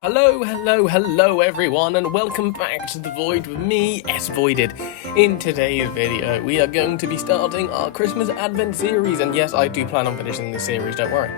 Hello everyone, and welcome back to The Void with me, SVoided. In today's video, we are going to be starting our Christmas Advent series, and yes, I do plan on finishing this series, don't worry.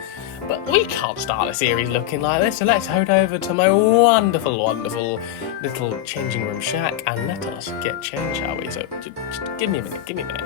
But we can't start a series looking like this, so let's head over to my wonderful little changing room shack, and let us get changed, shall we? So, just give me a minute.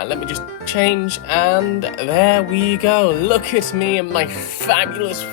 And let me just change, and there we go. Look at me and my fabulous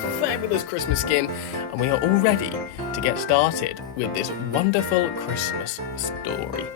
Christmas skin, and we are all ready to get started with this wonderful Christmas story.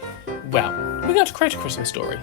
Well, we're going to create a Christmas story.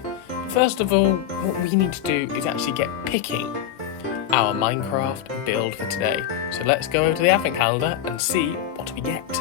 First of all, what we need to do is actually get picking our Minecraft build for today. So let's go over to the Advent calendar and see what we get.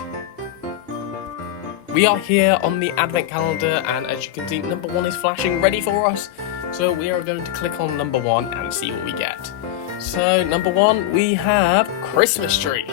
We are here on the Advent calendar, and as you can see, number 1 is flashing ready for us. So we are going to click on number 1 and see what we get. So number 1, we have Christmas tree.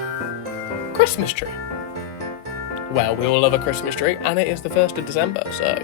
Christmas tree. Well, we all love a Christmas tree, and it is the 1st of December, so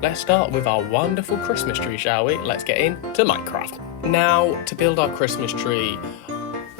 let's start with our wonderful Christmas tree, shall we? Let's get into Minecraft. Now, to build our Christmas tree,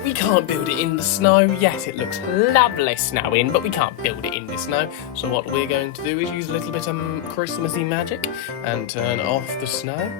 we can't build it in the snow. Yes, it looks lovely snowing, but we can't build it in the snow. So what we're going to do is use a little bit of Christmassy magic and turn off the snow.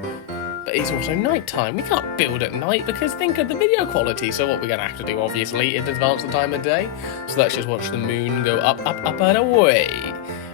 But it's also night time. We can't build at night because think of the video quality. So what we're going to have to do, obviously, is advance the time of day. So let's just watch the moon go up and away.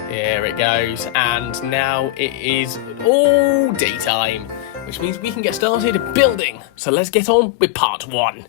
Here it goes. And now it is all daytime, which means we can get started building. So let's get on with part 1.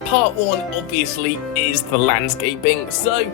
Part 1, obviously, is the landscaping. So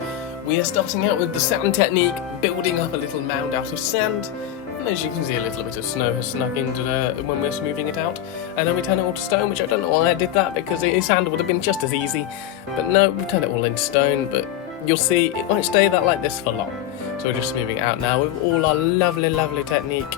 we are starting out with the sand technique, building up a little mound out of sand, and as you can see, a little bit of snow has snuck into there when we're smoothing it out, and then we turn it all to stone, which I don't know why I did that, because sand would have been just as easy, but no, we've turned it all into stone, but you'll see it won't stay that like this for long. So we're just smoothing it out now with all our lovely technique,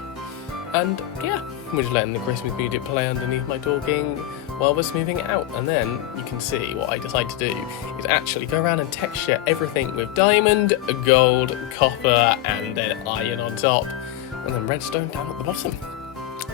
and yeah, we're just letting the Christmas music play underneath my talking while we're smoothing it out. And then you can see what I decide to do is actually go around and texture everything with diamond, gold, copper, and then iron on top, and then redstone down at the bottom.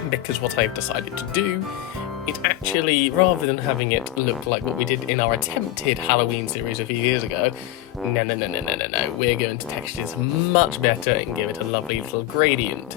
Because what I've decided to do is actually, rather than having it look like what we did in our attempted Halloween series a few years ago, no, we're going to texture this much better and give it a lovely little gradient,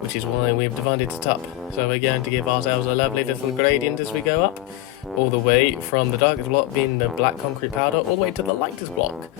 which is why we've divided it up. So we're going to give ourselves a lovely little gradient as we go up, all the way from the darkest block being the black concrete powder, all the way to the lightest block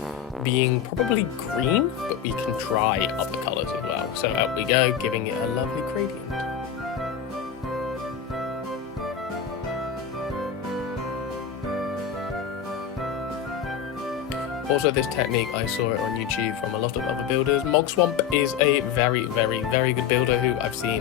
being probably green, but we can try other colours as well. So out we go, giving it a lovely gradient. Also, this technique, I saw it on YouTube from a lot of other builders. Mogswamp is a very good builder who I've seen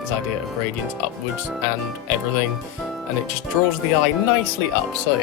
this idea of gradients upwards and everything, and it just draws the eye nicely up. So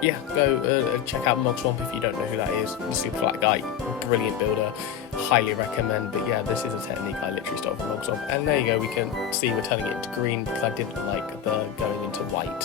yeah, go check out Mogswamp if you don't know who that is. The super flat guy, brilliant builder, highly recommend. But yeah, this is a technique I literally stole from Mogswamp, and there you go, we can see we're turning it into green because I didn't like the going into white,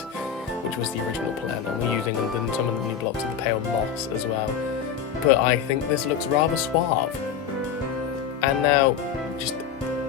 which was the original plan, and we're using some of the new blocks of the pale moss as well. But I think this looks rather suave. And now, just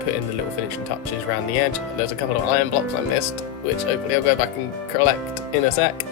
put in the little finishing touches around the edge. There's a couple of iron blocks I missed, which hopefully I'll go back and collect in a sec.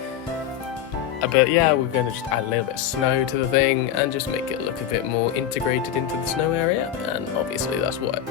But yeah, we're going to just add a little bit of snow to the thing and just make it look a bit more integrated into the snow area. And obviously that's what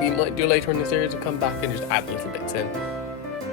we might do later in the series, we'll come back and just add little bits in.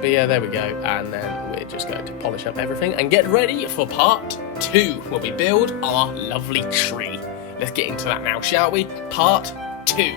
But yeah, there we go, and then we're just going to polish up everything and get ready for part 2, where we build our lovely tree. Let's get into that now, shall we? Part 2.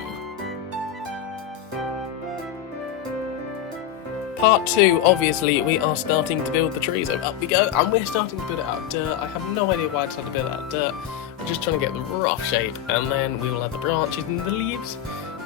Part 2, obviously, we are starting to build the tree, so up we go, and we're starting to build it out of dirt. I have no idea why I decided to build it out of dirt. We're just trying to get the rough shape, and then we will add the branches and the leaves.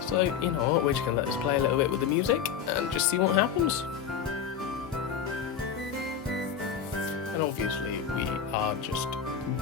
So, you know what, we're just going to let this play a little bit with the music, and just see what happens. And obviously we are just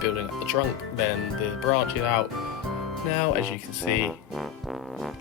building up the trunk, then the branches out. Now, as you can see,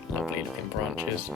lovely looking branches.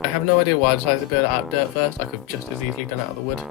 I have no idea why I decided to build it out of dirt first. I could have just as easily done it out of the wood,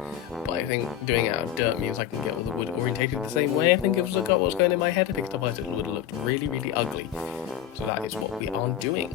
but I think doing it out of dirt means I can get all the wood orientated the same way. I think it was what was going in my head, because otherwise it would have looked really ugly. So that is what we are doing.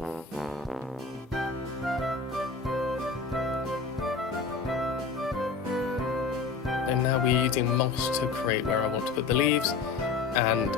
now we're using moss to create where I want to put the leaves, and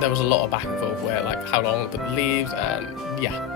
there was a lot of back and forth where like how long to put the leaves, and yeah,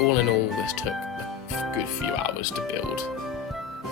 all in all this took a good few hours to build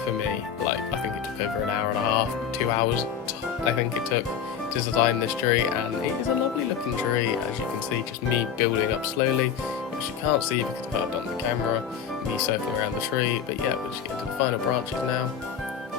for me. Like I think it took over an hour and a half, 2 hours I think it took to design this tree, and it is a lovely looking tree, as you can see, just me building up slowly, which you can't see because I've done the camera, me circling around the tree, but yeah, we're just getting to the final branches now.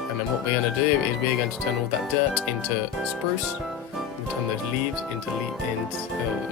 And then what we're going to do is we're going to turn all that dirt into spruce, we're going to turn those leaves into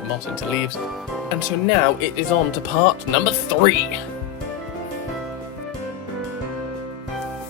moss into leaves, and so now it is on to part number 3.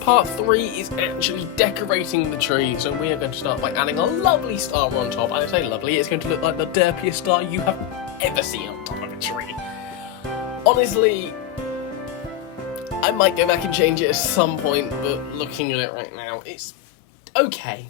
Part 3 is actually decorating the tree, so we are going to start by adding a lovely star on top. I say lovely, it's going to look like the derpiest star you have ever seen on top of a tree. Honestly, I might go back and change it at some point, but looking at it right now, it's okay.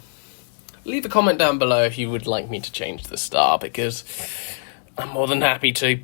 Leave a comment down below if you would like me to change the star, because I'm more than happy to,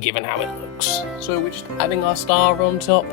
given how it looks. So we're just adding our star on top.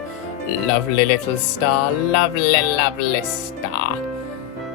Lovely little star, lovely, lovely star.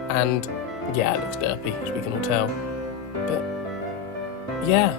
And yeah, it looks derpy, as we can all tell. But yeah,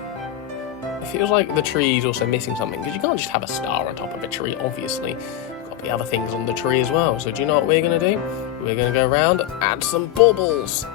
it feels like the tree is also missing something, because you can't just have a star on top of a tree, obviously. There's got to be other things on the tree as well. So do you know what we're going to do? We're going to go around and add some baubles.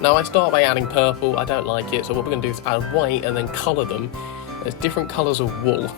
Now I start by adding purple, I don't like it, so what we're going to do is add white and then colour them. There's different colours of wool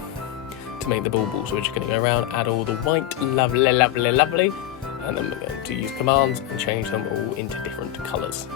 to make the baubles, so we're just going to go around, add all the white, lovely, lovely, lovely, and then we're going to use commands and change them all into different colours.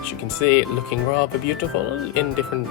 As you can see, looking rather beautiful in different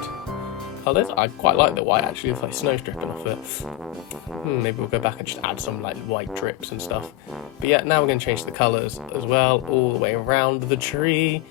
colours. I quite like the white actually, it's like snow stripping off it. Maybe we'll go back and just add some like white drips and stuff. But yeah, now we're going to change the colours as well, all the way around the tree,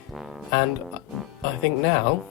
and I think now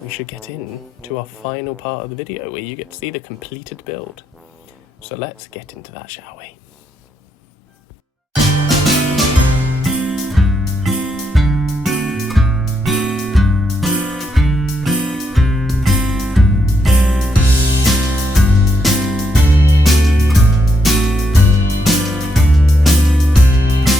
we should get into our final part of the video where you get to see the completed build. So let's get into that, shall we?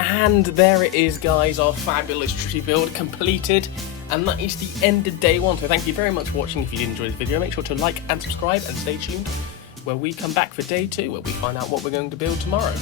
And there it is, guys, our fabulous tree build completed, and that is the end of day 1. So thank you very much for watching. If you did enjoy this video, make sure to like and subscribe, and stay tuned where we come back for day 2, where we find out what we're going to build tomorrow.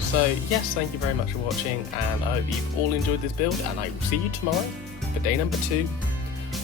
So yes, thank you very much for watching, and I hope you've all enjoyed this build, and I will see you tomorrow for day number 2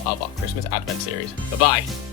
of our Christmas Advent series. Bye bye.